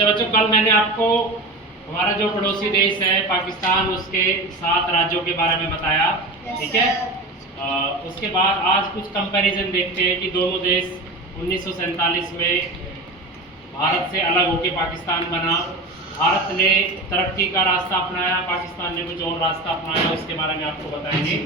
अच्छा बच्चों, कल मैंने आपको हमारा जो पड़ोसी देश है पाकिस्तान, उसके 7 राज्यों के बारे में बताया। ठीक है। उसके बाद आज कुछ कंपैरिजन देखते हैं कि दोनों देश 1947 में भारत से अलग होकर पाकिस्तान बना। भारत ने तरक्की का रास्ता अपनाया, पाकिस्तान ने कुछ और रास्ता अपनाया, उसके बारे में आपको बताएंगे।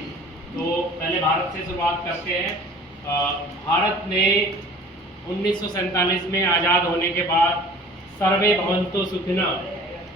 तो पहले भारत से शुरुआत करते हैं। भारत ने 1947 में आज़ाद होने के बाद सर्वे भवन्तु सुखिनः,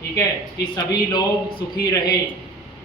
ठीक है, कि सभी लोग सुखी रहें।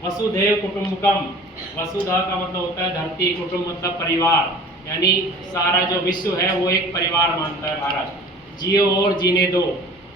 वसुधैव कुटुंबकम, वसुधा का मतलब होता है धरती, कुटुंब मतलब परिवार, यानी सारा जो विश्व है वो एक परिवार मानता है भारत। जियो और जीने दो,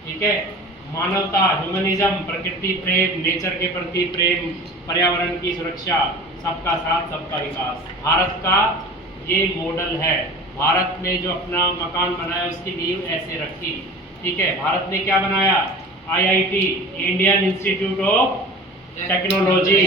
ठीक है। मानवता, ह्यूमनिज्म, प्रकृति प्रेम, नेचर के प्रति प्रेम, पर्यावरण की सुरक्षा, सबका साथ सबका विकास, भारत का ये मॉडल है। भारत ने जो अपना मकान बनाया उसकी नींव ऐसे रखी। ठीक है। भारत ने क्या बनाया? IIT, Indian institute of technology,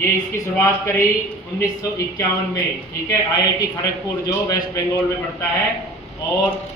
ये इसकी शुरुआत करी 1951 में। ठीक है। IIT खड़गपुर जो वेस्ट बंगाल में पड़ता है, और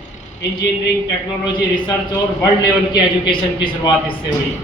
इंजीनियरिंग, टेक्नोलॉजी, रिसर्च और वर्ल्ड लेवल की एजुकेशन की शुरुआत इससे हुई।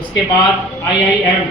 उसके बाद IIM,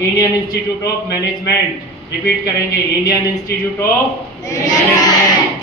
Indian institute of management, repeat करेंगे, इंडियन इंस्टीट्यूट ऑफ मैनेजमेंट।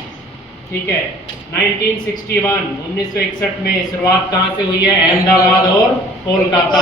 ठीक है। 1961 में शुरुआत कहाँ से हुई है? अहमदाबाद और Kolkata.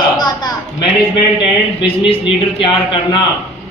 Management and business leader तैयार करना,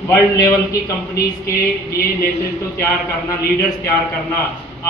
वर्ल्ड लेवल की कंपनीज के लिए नेतृत्व तैयार करना, लीडर्स तैयार करना।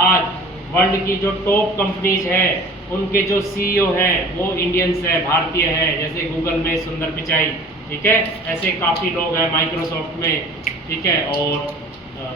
आज वर्ल्ड की जो टॉप कंपनीज है उनके जो CEO हैं वो इंडियंस है, भारतीय है। जैसे गूगल में सुंदर पिचाई, ठीक है, ऐसे काफ़ी लोग हैं, माइक्रोसॉफ्ट में, ठीक है, और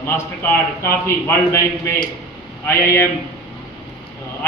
मास्टर कार्ड, काफ़ी वर्ल्ड बैंक में, IIM,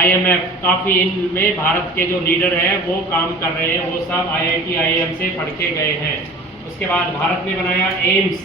IMF, काफ़ी इनमें भारत के जो लीडर हैं वो काम कर रहे हैं, वो सब IIT IIM से पढ़ के गए हैं। उसके बाद भारत ने बनाया AIIMS,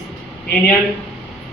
Indian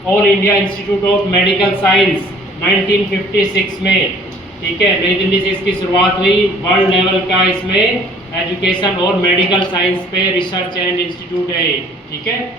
all India institute of medical science, 1956 में। ठीक है। नई दिल्ली से इसकी शुरुआत हुई। वर्ल्ड लेवल का इसमें एजुकेशन और मेडिकल साइंस पे रिसर्च एंड इंस्टीट्यूट है। ठीक है।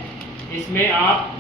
इसमें आप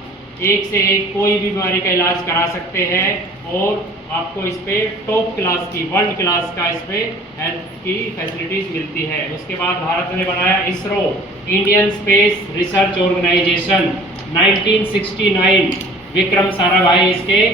एक से एक कोई भी बीमारी का इलाज करा सकते हैं, और आपको इस पे टॉप क्लास की, वर्ल्ड क्लास का इस पे हेल्थ की फैसिलिटीज मिलती है। उसके बाद भारत ने बनाया ISRO, Indian Space Research Organisation, 1969। Vikram Sarabhai इसके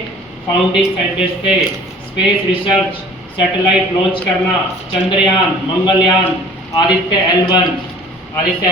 फाउंडिंग साइंटिस्ट थे। स्पेस रिसर्च, सैटेलाइट लॉन्च करना, चंद्रयान, मंगलयान, आदित्य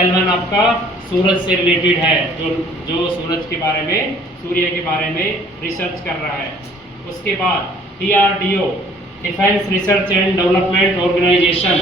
L1 आपका सूरज से रिलेटेड है, जो सूरज के बारे में, सूर्य के बारे में रिसर्च कर रहा है। उसके बाद DRDO, Defence Research and Development Organisation,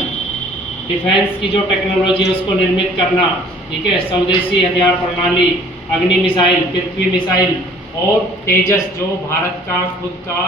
defence की जो टेक्नोलॉजी है उसको निर्मित करना। ठीक है। स्वदेशी हथियार प्रणाली, अग्नि मिसाइल, पृथ्वी मिसाइल, और तेजस जो भारत का खुद का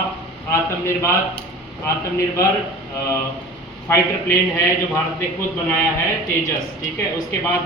आत्मनिर्भर फाइटर प्लेन है, जो भारत ने खुद बनाया है, तेजस। ठीक है। उसके बाद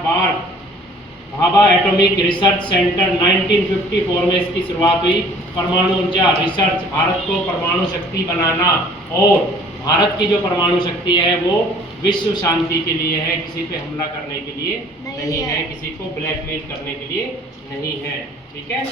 भाभा एटॉमिक रिसर्च सेंटर, 1954 में इसकी शुरुआत हुई। परमाणु ऊर्जा रिसर्च, भारत को परमाणु शक्ति बनाना, और भारत की जो परमाणु शक्ति है वो विश्व शांति के लिए है, किसी पे हमला करने के लिए नहीं है, किसी को ब्लैकमेल करने के लिए नहीं है। ठीक है।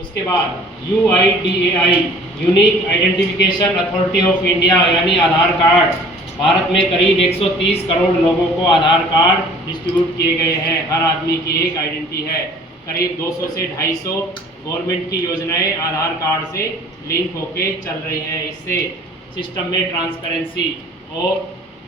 उसके बाद UIDAI, unique identification authority of India, यानी आधार कार्ड। भारत में करीब 130 करोड़ लोगों को आधार कार्ड डिस्ट्रीब्यूट किए गए हैं। हर आदमी की एक आइडेंटिटी है। करीब 200 से 250 गवर्नमेंट की योजनाएं आधार कार्ड से लिंक होके चल रही हैं। इससे सिस्टम में ट्रांसपेरेंसी और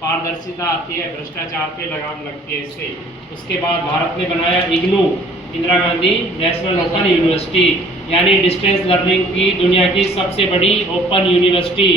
पारदर्शिता आती है, भ्रष्टाचार पे लगाम लगती है इससे। उसके बाद भारत ने बनाया IGNOU, Indira Gandhi national open university, यानी डिस्टेंस लर्निंग की दुनिया की सबसे बड़ी ओपन यूनिवर्सिटी।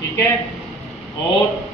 ठीक है। और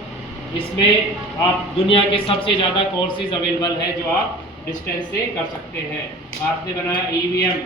इसमें आप दुनिया के सबसे ज़्यादा कोर्सेज अवेलेबल है जो आप डिस्टेंस से कर सकते हैं। भारत ने बनाया EVM,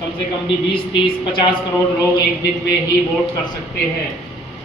कम से कम भी 20, 30, 50 करोड़ लोग एक दिन में ही वोट कर सकते हैं,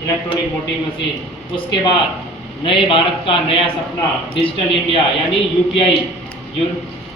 इलेक्ट्रॉनिक वोटिंग मशीन। उसके बाद नए भारत का नया सपना, डिजिटल इंडिया, यानी UPI,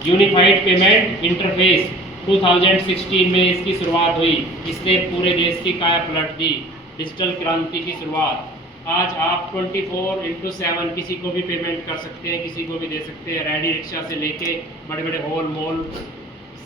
यूनिफाइड पेमेंट इंटरफेस, 2016 में इसकी शुरुआत हुई। इसने पूरे देश की काया पलट दी, डिजिटल क्रांति की शुरुआत। आज आप 24/7 किसी को भी पेमेंट कर सकते हैं, किसी को भी दे सकते हैं। रेडी रिक्शा से लेके बड़े बड़े हॉल, मॉल,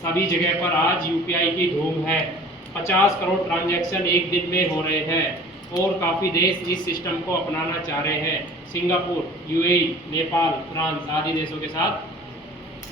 सभी जगह पर आज UPI की धूम है। 50 करोड़ ट्रांजैक्शन एक दिन में हो रहे हैं। और काफ़ी देश इस सिस्टम को अपनाना चाह रहे हैं। सिंगापुर, यूएई, नेपाल, फ्रांस आदि देशों के साथ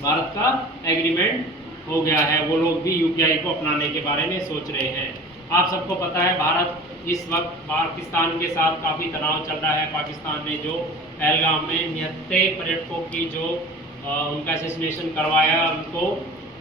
भारत का एग्रीमेंट हो गया है। वो लोग भी यूपीआई को अपनाने के बारे में सोच रहे हैं। आप सबको पता है भारत इस वक्त पाकिस्तान के साथ काफ़ी तनाव चल रहा है। पाकिस्तान ने जो पहलगाम में 69 पर्यटकों की जो उनका असेसिनेशन करवाया, उनको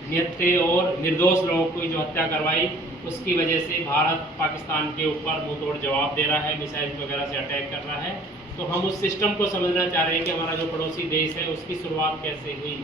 69 और निर्दोष लोगों की जो हत्या करवाई, उसकी वजह से भारत पाकिस्तान के ऊपर मुंहतोड़ जवाब दे रहा है, मिसाइल वगैरह से अटैक कर रहा है। तो हम उस सिस्टम को समझना चाह रहे हैं कि हमारा जो पड़ोसी देश है उसकी शुरुआत कैसे हुई।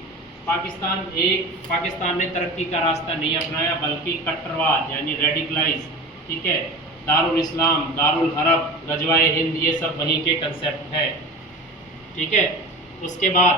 पाकिस्तान ने तरक्की का रास्ता नहीं अपनाया, बल्कि कट्टरवाद यानी रेडिकलाइज, ठीक है, दारुल इस्लाम, दारुल हरब, गजवाए हिंद, ये सब वहीं के कंसेप्ट है, ठीक है। उसके बाद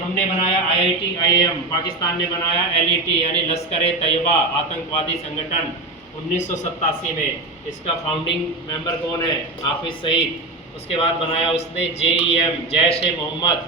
हमने बनाया IIT, IIM, पाकिस्तान ने बनाया LET यानी लश्कर-ए-तैयबा आतंकवादी संगठन 1987 में। इसका फाउंडिंग मेंबर कौन है? हाफिज सईद। उसके बाद बनाया उसने JEM, जैश-ए-मोहम्मद,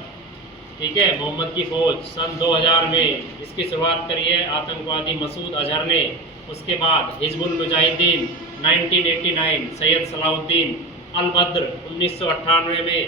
ठीक है, मोहम्मद की फौज, सन 2000 में इसकी शुरुआत करी है आतंकवादी मसूद अजहर ने। उसके बाद हिजबुल मुजाहिदीन 1989, सैयद सलाउद्दीन, अल-बद्र 1998 में,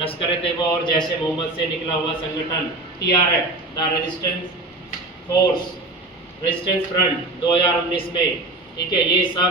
लश्कर-ए-तैयबा और जैश मोहम्मद से निकला हुआ संगठन TRF, द रेजिस्टेंस फ्रंट 2019 में, ठीक है। ये सब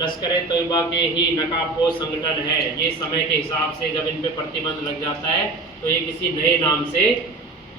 लश्कर-ए-तैयबा के ही नकाबपोश संगठन है। ये समय के हिसाब से जब इन पे प्रतिबंध लग जाता है तो ये किसी नए नाम से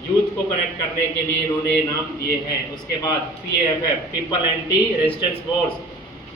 यूथ को कनेक्ट करने के लिए इन्होंने नाम दिए हैं। उसके बाद PAFF, people anti resistance force,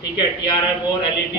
ठीक है। TRF और LET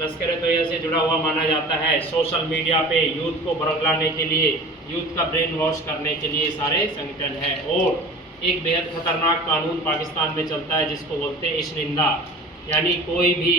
लश्कर-ए-तैयबा से जुड़ा हुआ माना जाता है। सोशल मीडिया पे यूथ को भड़काने के लिए, यूथ का ब्रेन वॉश करने के लिए सारे संगठन है। और एक बेहद खतरनाक कानून पाकिस्तान में चलता है जिसको बोलते हैं इश्निंदा, यानी कोई भी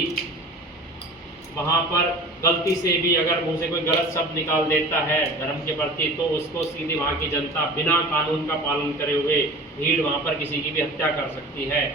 वहाँ पर गलती से भी अगर मुँह से कोई गलत शब्द निकाल देता है धर्म के प्रति, तो उसको सीधी वहाँ की जनता बिना कानून का पालन करे हुए भीड़ वहाँ पर किसी की भी हत्या कर सकती है।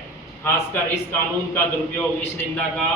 खासकर इस कानून का दुरुपयोग, इश्निंदा का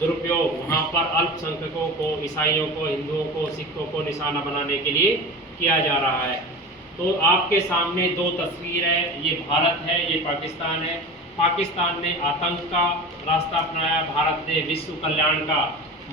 दुरुपयोग वहाँ पर अल्पसंख्यकों को, ईसाइयों को, हिंदुओं को, सिखों को निशाना बनाने के लिए किया जा रहा है। तो आपके सामने दो तस्वीर है, ये भारत है, ये पाकिस्तान है। पाकिस्तान ने आतंक का रास्ता अपनाया, भारत ने विश्व कल्याण का,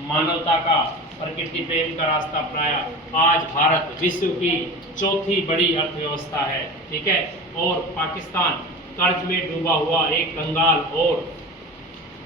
मानवता का, प्रकृति प्रेम का रास्ता अपनाया। आज भारत विश्व की चौथी बड़ी अर्थव्यवस्था है, ठीक है, और पाकिस्तान कर्ज में डूबा हुआ एक कंगाल और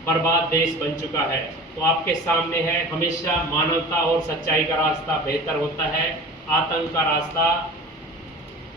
बर्बाद देश बन चुका है। तो आपके सामने है, हमेशा मानवता और सच्चाई का रास्ता बेहतर होता है, आतंक का रास्ता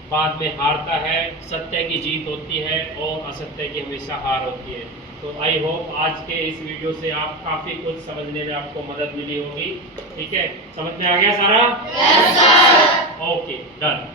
बाद में हारता है, सत्य की जीत होती है और असत्य की हमेशा हार होती है। तो आई होप आज के इस वीडियो से आप काफ़ी कुछ समझने में आपको मदद मिली होगी, ठीक है। समझ में आ गया सारा? Yes sir. Okay, done.